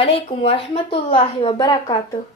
അലൈക്കും വറഹ്മത്തുള്ളാഹി വബറകാതുഹു.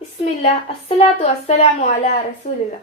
ബിസ്മില്ലാ അസ്സലാത്തു വസ്സലാമു അലാ റസൂലില്ലാ.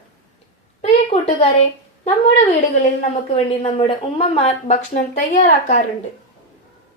പ്രിയ കൂട്ടുകാരെ, നമ്മുടെ വീടുകളിൽ നമുക്ക് വേണ്ടി നമ്മുടെ ഉമ്മമാർ ഭക്ഷണം തയ്യാറാക്കാറുണ്ട്.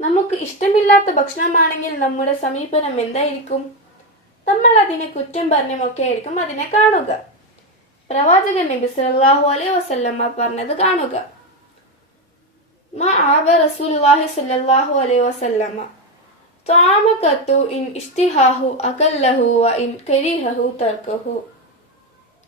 നമുക്ക് ഇഷ്ടമില്ലാത്ത ഭക്ഷണമാണെങ്കിൽ നമ്മുടെ സമീപനം എന്തായിരിക്കും? നമ്മൾ അതിനെ കുറ്റം പറഞ്ഞുമൊക്കെ ആയിരിക്കും അതിനെ കാണുക. പ്രവാചകൻ നബി സല്ലല്ലാഹു അലൈഹി വസല്ലമ പറഞ്ഞത് കാണുക. മാ ആബ റസൂലുള്ളാഹി സ്വല്ലല്ലാഹു അലൈഹി വസല്ലമ ത്വാമകത്തു ഇൻ ഇഷ്തിഹാഹു അകല്ലഹു വ ഇൻ കരിഹഹു തർക്കഹു.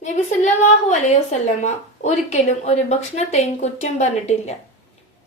നബി സല്ലല്ലാഹു അലൈഹി വസല്ലമ ഒരിക്കലും ഒരു ഭക്ഷണത്തെയും കുറ്റം പറഞ്ഞിട്ടില്ല.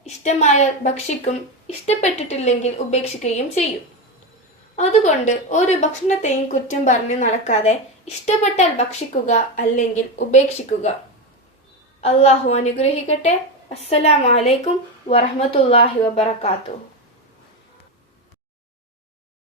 ഇഷ്ടമായാൽ ഭക്ഷിക്കും, ഇഷ്ടപ്പെട്ടിട്ടില്ലെങ്കിൽ ഉപേക്ഷിക്കുകയും ചെയ്യും. അതുകൊണ്ട് ഒരു ഭക്ഷണത്തെയും കുറ്റം പറഞ്ഞ് നടക്കാതെ ഇഷ്ടപ്പെട്ടാൽ ഭക്ഷിക്കുക, അല്ലെങ്കിൽ ഉപേക്ഷിക്കുക. അള്ളാഹു അനുഗ്രഹിക്കട്ടെ. അസ്സലാമു അലൈക്കും വറഹ്മത്തുള്ളാഹി വബറകാതുഹു.